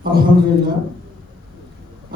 الحمد لله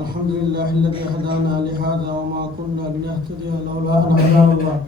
الحمد لله الذي هدانا لهذا وما كنا لنهتدي لولا أن هدانا الله.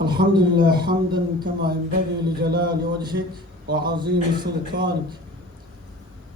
الحمد لله حمدا كما ينبغي لجلال وجهك وعظيم سلطانك.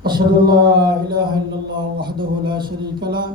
أشهد أن لا إله إلا الله وحده لا شريك له،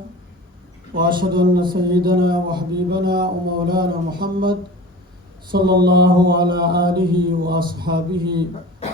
وأشهد أن سيدنا وحبيبنا ومولانا محمد صلى الله على آله وأصحابه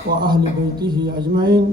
وأهل بيته أجمعين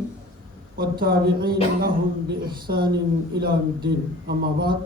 والتابعين لهم بإحسان إلى يوم الدين. أما بعد,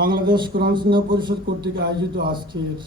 বাংলাদেশ কোরআন সুন্নাহ পরিষদ কর্তৃক আয়োজিত আজকের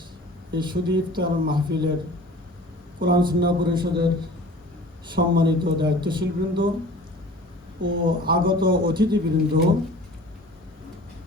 এই সুদীপ্তার মাহফিলের কোরআন সুন্নাহ পরিষদের সম্মানিত দায়িত্বশীলবৃন্দ ও আগত অতিথিবৃন্দ,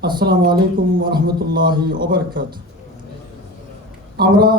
আসসালামু আলাইকুম ওয়া রাহমাতুল্লাহি ওয়া বারাকাতুহু। আমরা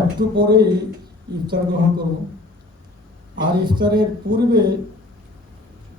একটু পরেই ইফতার গ্রহণ করব, আর ইফতারের পূর্বে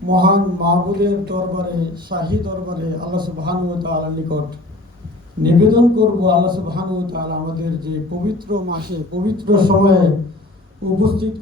মহান মাহবুদের দরবারে, শাহী দরবারে আল্লাহ সুবহানাহু ওয়া তাআলার নিকট নিবেদন করব, আল্লাহ সুবহানাহু ওয়া তাআলা আমাদের যে পবিত্র মাসে পবিত্র সময়ে উপস্থিত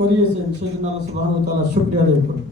করিয়েছেন, সেই জন্য আল্লাহ সুবহানাহু ওয়া তাআলার শুকরিয়া আদায় করব।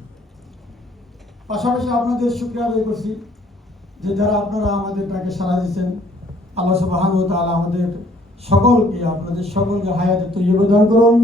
পাশাপাশি আপনাদের শুকরিয়া আদায় করছি যে যারা আপনারা আমাদের ডাকে সাড়া দিয়েছেন। আল্লাহ সুবহানাহু ওয়া তাআলা আমাদের সকলকে, আপনাদের সকলকে হায়াতে তৈয়বা দান করুন।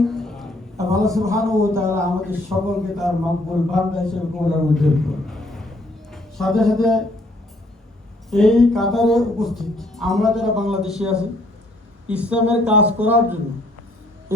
আল্লাহ সুবহানাহু ওয়া তাআলা আমাদের সকলকে তার মকবুল বান্দা হিসেবে কবুলের মধ্যে রাখুন। সাথে সাথে এই কাতারে উপস্থিত আমরা যারা বাংলাদেশে আছি, ইসলামের কাজ করার জন্য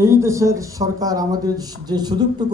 এই দেশের সরকার আমাদের যে সুযোগটা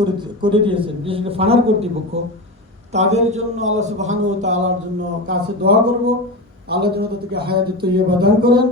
করে দিয়েছেন, বিশেষ করে ফানার কর্তৃপক্ষ, তাদের জন্য আল্লাহ সুবহানাহু ওয়া তাআলার জন্য কাছে দোয়া করব। আল্লাহ যেন তাদেরকে হায়াতে তৈয়বা দান করেন,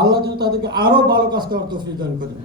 আল্লাহ যেন তাদেরকে আরও ভালো কাজ করার তৌফিক দান করেন।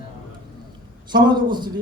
সম্মানিত উপস্থিতি,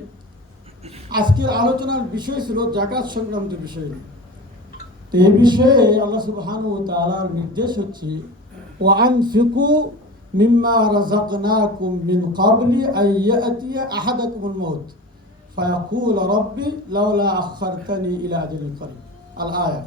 আজকের আলোচনার বিষয় ছিল যাকাত সংক্রান্ত বিষয়। তো এই বিষয়ে আল্লাহ সুবহানাহু ওয়া তাআলার নির্দেশ হচ্ছে, ওয়া আনফিকু মিম্মা রাযাকনাকুম মিন ক্বাবলি আন ইয়াতিয়া আহাদাকুমুল মাউত ফায়াকুল রাব্বি লাউলা আখারতানি ইলা আজালিন করিব। আল আয়া।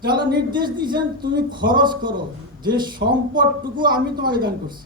তাহলে নির্দেশ দিয়েছেন তুমি খরচ করো যে সম্পদটুকু আমি তোমাকে দান করছি।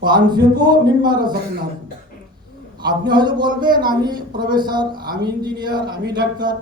ওয়া আনফিকু মিম্মা রাযাকনাকুম। আপনি হয়তো বলবেন আমি প্রফেসর, আমি ইঞ্জিনিয়ার, আমি ডাক্তার,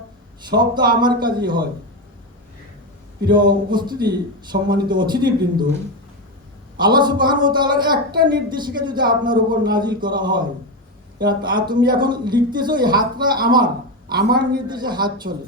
সব তো আমার কাজই হয়। প্রিয় উপস্থিতি, সম্মানিত অতিথিবৃন্দ, আল্লাহ সুবহানাহু ওয়া তাআলার একটা নির্দেশিকা যদি আপনার উপর নাজিল করা হয়, তুমি এখন লিখতেছো এই হাতটা আমার নির্দেশে হাত চলে,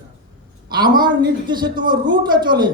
আমার নির্দেশে তোমার রুটা চলে,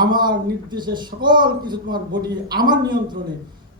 আমার নির্দেশে সকল কিছু তোমার বডি আমার নিয়ন্ত্রণে,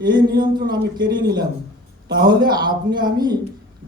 এই নিয়ন্ত্রণ আমি কেড়ে নিলাম, তাহলে আমি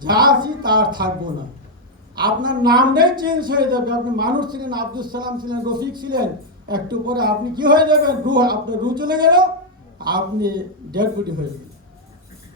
যা আছি তার থাকবো না। আপনার নামটাই চেঞ্জ হয়ে যাবে। আপনি মানুষ ছিলেন, আব্দুল সালাম ছিলেন, রফিক ছিলেন, একটু পরে আপনি কি হয়ে যাবেন? আপনার রু চলে গেল, আপনি ডেড বডি হয়ে গেলেন।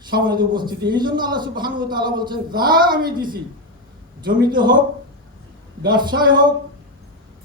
সমাজে উপস্থিতি, এই জন্য আল্লাহ সুবহানাহু ওয়া তাআলা বলছেন, যা আমি দিছি, জমিতে হোক, ব্যবসায় হোক,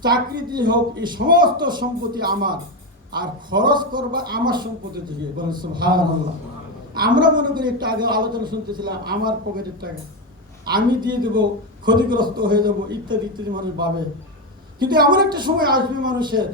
চাকরিতে হোক, এই সমস্ত সম্পত্তি আমার, আর খরচ করবা আমার সম্পত্তি থেকে। বলেন সুবহানাল্লাহ। আমরা মনে করি, একটু আগে আলোচনা শুনতেছিলাম, আমার পকেটের টাকা আমি দিয়ে দেবো, ক্ষতিগ্রস্ত হয়ে যাব, ইত্যাদি ইত্যাদি মানুষ ভাবে। কিন্তু এমন একটা সময় আসবে মানুষের,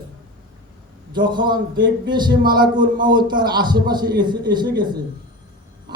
যখন দেখবে সে মালাকুল মাউত তার আশেপাশে এসে গেছে,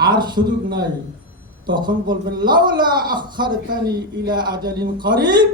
আর সুযোগ নাই, তখন বলবেন লাউলা আখারতানি ইলা আজালিন করিব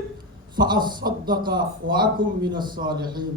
ফাআসাদদাকা ওয়া আকুম মিনাস সালিহিন।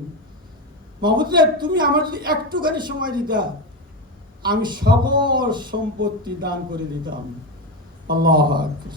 মাহবুব, তুমি আমার যদি একটুখানি সময় দিতা, আমি সকল সম্পত্তি দান করে দিতাম। আল্লাহু আকবার।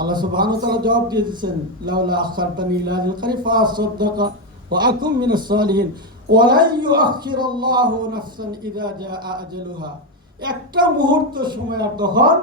আল্লাহ সুবহানাহু ওয়া তাআলা জবাব দিয়ে দিয়েছেন, লাউলা আখারতানি ইলা আজালিন করিব ফাআসাদদাকা ওয়া আকুম মিনাস সালিহিন ওয়া লা ইউআখিরুল্লাহু নাফসান ইযা জাআ আজালুহা। একটা মুহূর্ত সময় আর তখন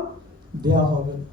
দেয়া হবে না।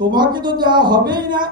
তোমাকে তো দেওয়া হবেই না,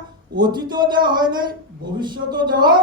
অতীতেও দেওয়া হয় নাই, ভবিষ্যতেও দেওয়া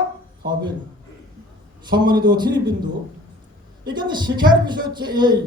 হবে না। সম্মানিত অতিথিবৃন্দ, এখানে শেখার বিষয় হচ্ছে এই,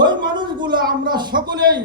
ওই মানুষগুলো আমরা সকলেই,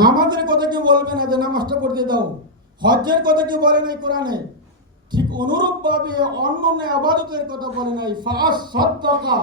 নামাজের কথা কেউ বলবে না যে নামাজটা পড়তে দাও, হজ্জের কথা কেউ বলে নাই কোরআনে, ঠিক অনুরূপভাবে অন্যান্য ইবাদতের কথা বলে নাই। ফাআস সাদকা,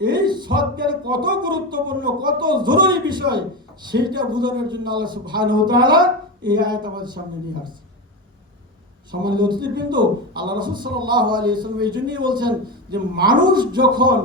এই সদকার কত গুরুত্বপূর্ণ, কত জরুরি বিষয়, সেইটা বোঝানোর জন্য আল্লাহ সুবহানাহু ওয়া তাআলা এই আয়াত আমাদের সামনে নিয়ে আসছে। সম্মানিত অতিথিবৃন্দ, আল্লাহ রাসূল সাল্লাল্লাহু আলাইহি ওয়াসাল্লাম এই জন্যই বলছেন যে মানুষ যখন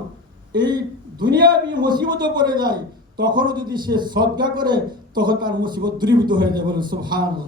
এই দুনিয়াবি মুসিবতে পড়ে যায়, তখনও যদি সে সদকা করে, তখন তার মুসিবত দূরীভূত হয়ে যায়। বলেন সুবহানাল্লাহ।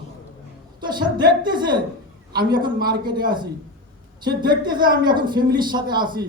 তো সে দেখতেছে আমি এখন মার্কেটে আছি, সে দেখতেছে আমি এখন ফ্যামিলির সাথে আছি,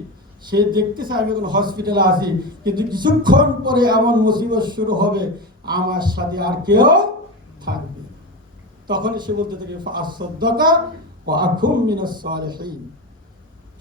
সে দেখতেছে আমি এখন হসপিটালে আছি, কিন্তু কিছুক্ষণ পরে এমন মুসিবত শুরু হবে আমার সাথে আর কেউ থাকবে। তখন সে বলতে থাকে ফাসাদ্দাকা ওয়া আকুম মিনাস সালিহিন।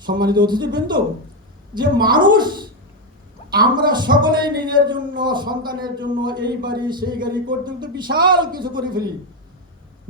সম্মানিত অতিথিবৃন্দ, যে মানুষ আমরা সকলেই নিজের জন্য, সন্তানের জন্য এই বাড়ি সেই গাড়ি করতে করতে বিশাল কিছু করে ফেলি,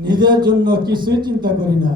নিজের জন্য কিছুই চিন্তা করি না।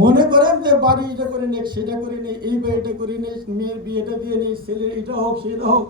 মনে করেন যে বাড়ি এটা করে নেই, সেটা করে নেই, এই বাড়িটা করে নেই, মেয়ের বিয়েটা দিয়ে নেই, ছেলের এটা হোক সেটা হোক,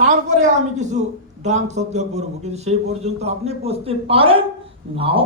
তারপরে আমি কিছু দান সদ্য করবো, কিন্তু সেই পর্যন্ত আপনি পৌঁছতে পারেন নাও।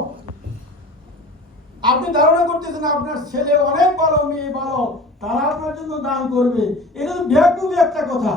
আপনি ধারণা করতেছেন আপনার ছেলে অনেক ভালো, মেয়ে ভালো, তারা আপনার জন্য দান করবে, এটা তো বেকুবি একটা কথা।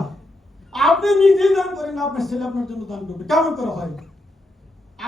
আপনি নিজেই দান করেন না, আপনার ছেলে আপনার জন্য দান করবে, কেমন করে হয়?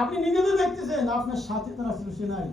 আপনি নিজে তো দেখতেছেন আপনার সাথে তারা ছিল, সে নাই,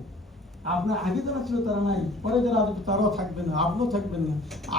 আপনার আগে যারা ছিল তারা নাই, পরে যারা আসবে তারাও থাকবে না, আপনিও থাকবেন না,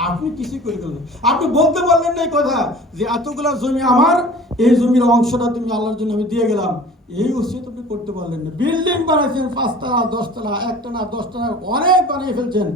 আপনি কিছুই করে গেলেন। আপনি বলতে পারলেন না এই কথা যে এতগুলা জমি আমার, এই জমির অংশটা তুমি আল্লাহর জন্য আমি দিয়ে গেলাম, এই ওসিয়ত আপনি করতে পারলেন না। বিল্ডিং বানাইছেন 5 তলা 10 তলা, 1 তলা 10 তলা অনেক বানিয়ে ফেলছেন,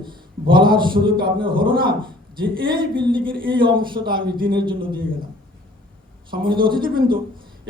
বলার সুযোগ আপনার হলো না যে এই বিল্ডিং এর এই অংশটা আমি দিনের জন্য দিয়ে গেলাম। সম্মানিত অতিথিবৃন্দ,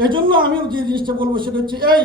এজন্য আমি যে জিনিসটা বলবো সেটা হচ্ছে এই,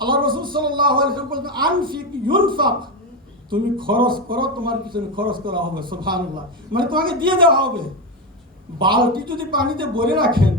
আল্লাহ রাসূল সাল্লাল্লাহু আলাইহি ওয়াসাল্লাম বলেন আনফিক ইউনফাক, তুমি খরচ করো, তোমার পিছনে খরচ করা হবে। সুবহানাল্লাহ, মানে তোমাকে দিয়ে দেওয়া হবে। বালতি যদি পানিতে ভরে রাখেন,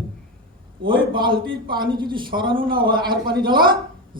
ওই বালতির পানি যদি সরানো না হয় আর পানি ঢালা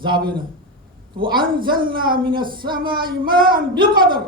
যাবে না। তো আনজালনা মিনাস সামাই মাআন বিকদর,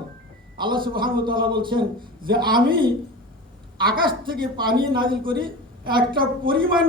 আল্লাহ সুবহানাহু ওয়া তাআলা বলছেন যে আমি আকাশ থেকে পানি নাজিল করি একটা পরিমাণ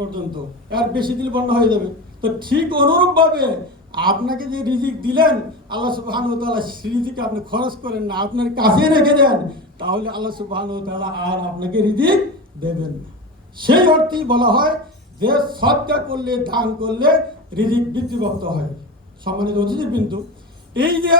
পর্যন্ত, এর বেশি দিলে বন্ধ হয়ে যাবে। তো ঠিক অনুরূপভাবে আপনাকে যে রিজিক দিলেন আল্লাহ সুবহানাহু ওয়া তাআলা, সেই রিজিক আপনি খরচ করেন না, আপনার কাছে রেখে দেন, তাহলে আল্লাহ সুবহানাহু ওয়া তাআলা আর আপনাকে রিজিক দেবেন না। সেই অর্থেই বলা হয় যে সদকা করলে, দান করলে রিজিক বৃদ্ধিপ্রাপ্ত হয়। সম্মানিত অতিথিবৃন্দ, এই যে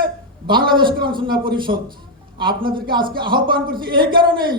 বাংলাদেশ কোরআন সুন্নাহ পরিষদ আপনাদেরকে আজকে আহ্বান করছি এই কারণেই,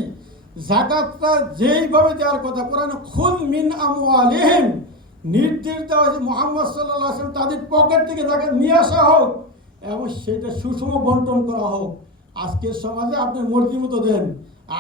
যাকাতটা যেইভাবে দেওয়ার কথা কোরআনে খুদ মিন আমওয়ালিহিম নির্দেশ দেওয়া হয়েছে, মুহাম্মদ সাল্লাল্লাহু আলাইহি ওয়াসাল্লাম তাদের পকেট থেকে যাকাত নিয়ে আসা হোক এবং সেটা সুষম বন্টন করা হোক। আজকের সমাজে আপনি মর্জি মতো দেন,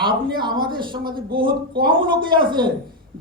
আপনি আমাদের সমাজে বহুত কম লোকই আছে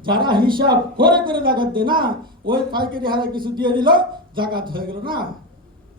যারা হিসাব করে করে যাকাত দেয় না, ওই পাইকারি হারে কিছু দিয়ে দিল যাকাত হয়ে গেল না।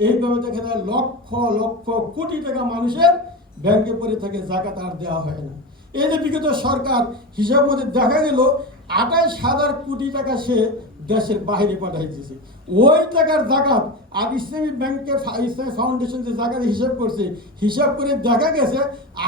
এইভাবে দেখা যায় লক্ষ লক্ষ কোটি টাকা মানুষের ব্যাংকে পড়ে থাকে, যাকাত আর দেওয়া হয় না। এই যে বিগত সরকার হিসাব মধ্যে দেখা গেল 28,000 কোটি টাকা সে দেশের বাইরে পাঠাইতেছে, ওই টাকার যাকাত আর ইসলামী ব্যাংকের ইসলামী ফাউন্ডেশন যে জায়গাতে হিসাব করছে, হিসাব করে দেখা গেছে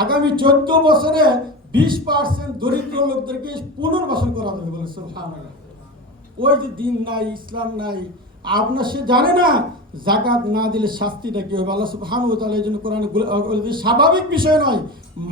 আগামী 14 বছরে 20% দরিদ্র লোকদেরকে পুনর্বাসন করা যাবে বলে। সুবহানাল্লাহ, ওই যে দিন নাই, ইসলাম নাই, আপনার সে জানে না যাকাত না দিলে শাস্তিটা কি হবে। আল্লাহ সুবহানাহু ওয়া তাআলা এই জন্য কোরআনে স্বাভাবিক বিষয় নয়,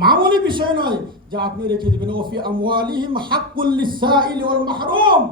মামুলি বিষয় নয় যে আপনি রেখে দেবেন ওফি আমওয়ালিহিম হাক্কুল লিসাইল ওয়াল মাহরুম,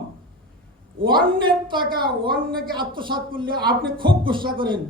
অন্যের টাকা অন্যকে আত্মসাৎ করলে আপনি খুব গুসা করেন,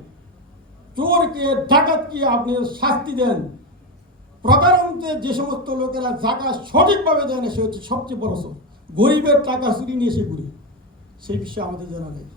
চোরকে ডাকাতকে আপনি শাস্তি দেন। প্রকারান্তে যে সমস্ত লোকেরা যাকাত সঠিকভাবে দেয় না সে হচ্ছে সবচেয়ে বড় চোর। গরিবের টাকা চুরি নিয়ে সে ঘুরে, সেই বিষয়ে আমাদের জানা নেই।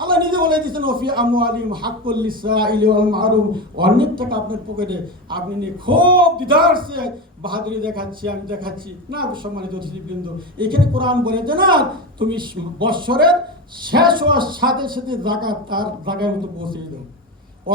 আল্লাহ নিজে বলে দিয়েছেন ওফি আমওয়ালিহিম হাক্কুল লিসাইল ওয়াল মাহরুম, অন্যের টাকা আপনার পকেটে আপনি নিয়ে খুব দিদারসে বাহাদুরি দেখাচ্ছি, আমি দেখাচ্ছি না। সম্মানিত অতিথিবৃন্দ, এখানে কোরআন বলে যে না, তুমি বৎসরের শেষ হওয়ার সাথে সাথে যাকাত তার জায়গার মতো পৌঁছে দাও।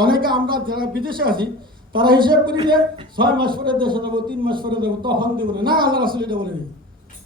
অনেকে আমরা যারা বিদেশে আছি তারা হিসাব করি যে 6 মাস পরে দেশে যাবো, 3 মাস পরে যাবো, তখন দেবো না। আল্লাহ রাসূল এটা বলেনি।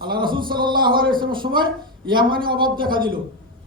আল্লাহ রাসূল সাল্লাল্লাহু আলাইহি ওয়াসাল্লামের সময় ইয়ামানে অভাব দেখা দিল,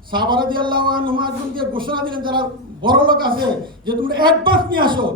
সাহাবা রাদিয়াল্লাহু আনহুমকে ঘোষণা দিলেন যারা বড় লোক আছে যে তোমরা অ্যাডভান্স নিয়ে আসো,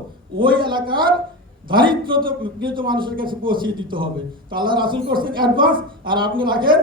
ওই এলাকার দারিদ্র মানুষের কাছে পৌঁছিয়ে দিতে হবে। তো আল্লাহ রাসূল করছেন অ্যাডভান্স, আর আপনি রাখেন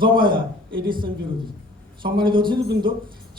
জমায়া, এই ইসলাম বিরোধী। সম্মানিত অতিথিবৃন্দ,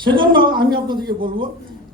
সেজন্য আমি আপনাদেরকে বলবো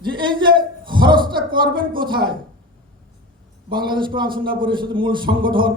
যে এই যে খরচটা করবেন কোথায়। বাংলাদেশ কোরআন সুন্নাহ পরিষদের মূল সংগঠন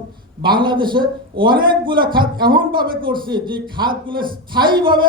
বাংলাদেশে অনেকগুলো খাত এমনভাবে করছে যে খাতগুলো স্থায়ীভাবে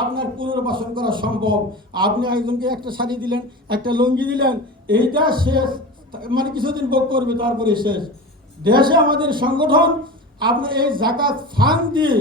আপনার পুনর্বাসন করা সম্ভব। আপনি একজনকে একটা শাড়ি দিলেন, একটা লুঙ্গি দিলেন, এইটা শেষ, মানে কিছুদিন ভোগ করবে, তারপরে শেষ। দেশে আমাদের সংগঠন আপনার এই যাকাত ফান্ড দিয়ে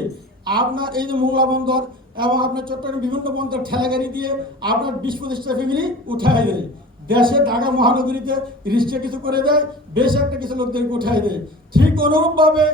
আপনার এই যে মোংলা বন্দর এবং আপনার চট্টগ্রাম বিভিন্ন বন্দর ঠেলাগাড়ি দিয়ে আপনার 20-25টা ফ্যামিলি উঠায় দেয়। দেশে ঢাকা মহানগরীতে রিস্টে কিছু করে দেয়, বেশ একটা কিছু লোকদেরকে উঠাই দেয়। ঠিক অনুরূপভাবে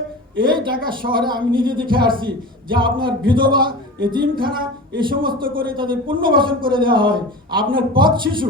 এই ঢাকা শহরে আমি নিজে দেখে আসছি যে আপনার বিধবা, এতিমখানা এই সমস্ত করে তাদের পুনর্বাসন করে দেওয়া হয়। আপনার পথ শিশু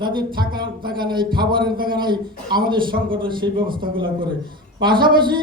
যাদের থাকার জায়গা নাই, খাবারের জায়গা নাই, আমাদের সংগঠন সেই ব্যবস্থাগুলো করে। পাশাপাশি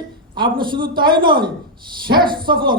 আপনার শুধু তাই নয়, শেষ সফর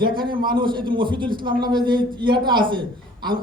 যেখানে মানুষ এই যে মফিদুল ইসলাম নামে যে ইয়াটা আছে,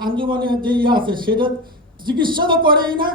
আঞ্জুমানে যে ইয়ে আছে, সেটা চিকিৎসা তো করেই না,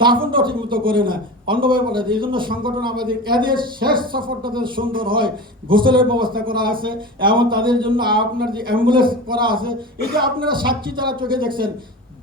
দাফনটাও ঠিক মতো করে না, অন্যভাবে বলে। এই জন্য সংগঠন আমাদের এদের শেষ সফরটা যাতে সুন্দর হয়, গোসলের ব্যবস্থা করা আছে এবং তাদের জন্য আপনার যে অ্যাম্বুলেন্স করা আছে, এটা আপনারা সাক্ষী যারা চোখে দেখছেন।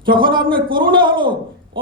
যখন আপনার করোনা হলো,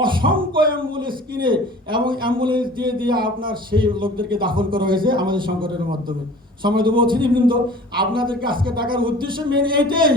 অসংখ্য অ্যাম্বুলেন্স কিনে এবং অ্যাম্বুলেন্স দিয়ে দিয়ে আপনার সেই লোকদেরকে দাফন করা হয়েছে আমাদের সংগঠনের মাধ্যমে। সময় দেবো অতিথিবৃন্দ, আপনাদেরকে আজকে টাকার উদ্দেশ্য মেন এইটাই,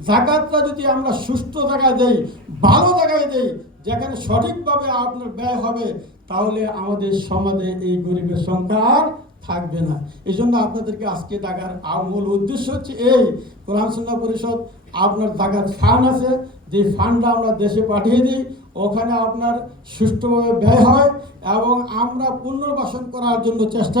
জাকাতটা যদি আমরা সুস্থ জায়গায় দেই, ভালো জায়গায় দেই, যেখানে সঠিকভাবে আপনার ব্যয় হবে, তাহলে আমাদের সমাজে এই গরিবের সংখ্যা আর থাকবে না। এই জন্য আপনাদেরকে আজকে টাকার মূল উদ্দেশ্য হচ্ছে এই, কোরআন সুন্নাহ পরিষদ আপনার জাকাত ফান্ড আছে, যে ফান্ডটা আমরা দেশে পাঠিয়ে দিই, ওখানে আপনার সুষ্ঠুভাবে ব্যয় হয় এবং আমরা পুনর্বাসন করার জন্য চেষ্টা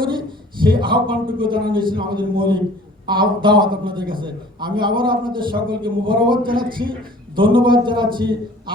করি। সেই আহ্বানটুকু জানানো আমাদের মৌলিক দাওয়াত আপনাদের কাছে। আমি আবারও আপনাদের সকলকে মুবারকবাদ জানাচ্ছি, ধন্যবাদ জানাচ্ছি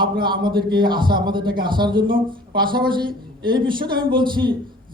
আপনারা আমাদেরটাকে আসার জন্য। পাশাপাশি এই বিষয়টা আমি বলছি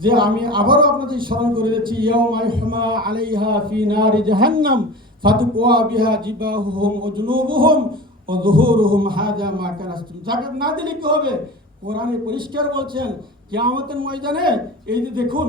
যে আমি আবারও আপনাদের স্মরণ করে দিচ্ছি, ইয়াউমা ইউহমা আলাইহা ফি নারি জাহান্নাম ফাতুকওয়া বিহা জিবাহুহুম ওয়া জুনুবুহুম ওয়া যুহুরুহুম হাযা মা কানাস্তুম। যাকাত না দিলে কি হবে? কোরআনে পরিষ্কার বলছেন কিয়ামতের ময়দানে এই যে দেখুন,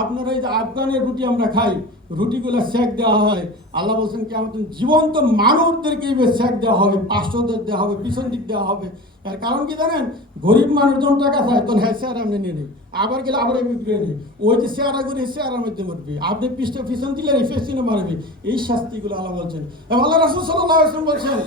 আপনারা এই যে আফগানের রুটি আমরা খাই, রুটিগুলো সেক দেওয়া হয়। আল্লাহ বলছেন কিয়ামতের জীবন্ত মানুষদেরকে সেক দেওয়া হবে, পাঁচশোদের দেওয়া হবে, পিছন দিক দেওয়া হবে। এর কারণ কি জানেন? গরিব মানুষজন টাকা চায়, তখন হ্যাঁ শেয়ার আপনি নিয়ে নিই, আবার গেলে আবার বিক্রি নেই, ওই যে শেয়ারা করে শেয়ারের মধ্যে মারবি, আপনি পিছন দিলে ফেসিনে মারবি। এই শাস্তিগুলো আল্লাহ বলছেন। এবং আল্লাহ রাসূল সাল্লাল্লাহু আলাইহি ওয়াসাল্লাম বলছেন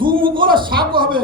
দু মুখ ওরা সাপ হবে,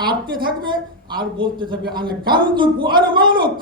কাটতে থাকবে আর বলতে থাকবে আনে কান্দুকু আনে মালুক,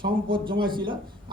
সম্পদ জমাইছিল,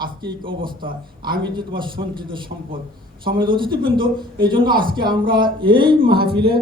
আজকে এই অবস্থা, আমি যে তোমার সঞ্চিত সম্পদ। সম্মানিত অতিথিবৃন্দ, এই জন্য আজকে আমরা এই মাহফিলে,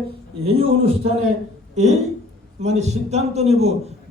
এই অনুষ্ঠানে এই সিদ্ধান্ত নেব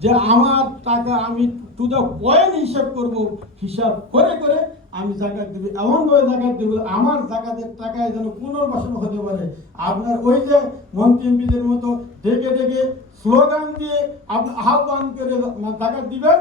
যে আমার টাকা আমি টু দ্য পয়েন্ট হিসাব করব, হিসাব করে করে আমি জাকাত দেব, এমনভাবে জাকাত দেব আমার জাকাতের টাকায় যেন পুনর্বাসন হতে পারে। আপনার ওই যে মন্ত্রী এমপিদের মতো ডেকে ডেকে স্লোগান দিয়ে আপনি আহ্বান করে জাকাত দিবেন,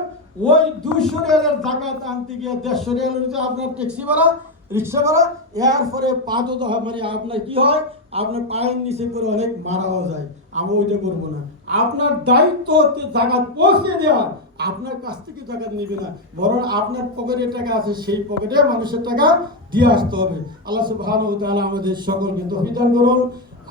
ওই 200 রিয়ালের জাকাত আনতে গিয়ে 150 রিয়াল হচ্ছে আপনার ট্যাক্সি ভাড়া, রিক্সা ভাড়া, এরপরে পাতও হয়, আপনার কি হয়, আপনার পায়ের নিচে করে অনেক মারাও যায়। আমরা ওইটা করবো না। আপনার দায়িত্ব হচ্ছে জাকাত পৌঁছে দেওয়া, আপনার কাছ থেকে জাকাত নেবে না, বরং আপনার পকেটে টাকা আছে, সেই পকেটে মানুষের টাকা দিয়ে আসতে হবে। আল্লাহ সুবহানাহু ওয়া তাআলা আমাদের সকলকে তৌফিক দান করুন।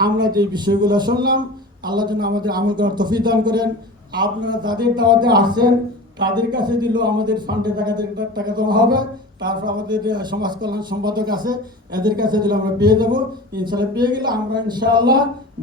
আমরা যে বিষয়গুলো শুনলাম, আল্লাহ যেন আমাদের আমল করার তৌফিক দান করেন। আপনারা যাদের দাওয়াতে আসছেন তাদের কাছে দিলেও আমাদের ফান্ডে টাকা জমা হবে। তারপর আমাদের সমাজ কল্যাণ সম্পাদক আছে, এদের কাছে দিলে আমরা পেয়ে দেবো। ইনশাল্লাহ পেয়ে গেলে আমরা ইনশাআল্লাহ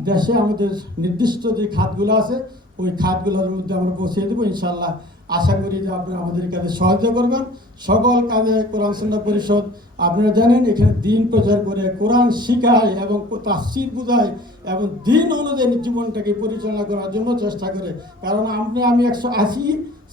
দেশে আমাদের নির্দিষ্ট যে খাতগুলো আছে ওই খাতগুলোর মধ্যে আমরা পৌঁছে দেবো ইনশাআল্লাহ। আশা করি যে আপনারা আমাদের কাজে সহায়তা করবেন। সকল কাজে কোরআন সুন্নাহ পরিষদ আপনারা জানেন এখানে দিন প্রচার করে, কোরআন শিখায় এবং তাফসীর বোঝায় এবং দিন অনুযায়ী জীবনটাকে পরিচালনা করার জন্য চেষ্টা করে। কারণ আমি 180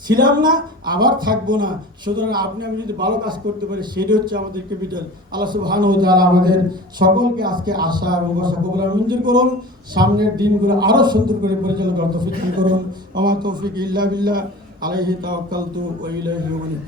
ছিলাম না, আবার থাকবো না, সুতরাং আমি যদি ভালো কাজ করতে পারি সেটা হচ্ছে আমাদের ক্যাপিটাল। আল্লাহ সুবহানাহু ওয়া তাআলা আমাদের সকলকে আজকে আশা এবং বসা কবুল মঞ্জুর করুন। সামনের দিনগুলো আরও সুন্দর করে পরিচালনা করার তৌফিক করুন। ওয়া মা তৌফিক ইল্লা বিল্লাহ, আলাইহি তাওয়াক্কালতু ওয়া ইলাইহি উনীব।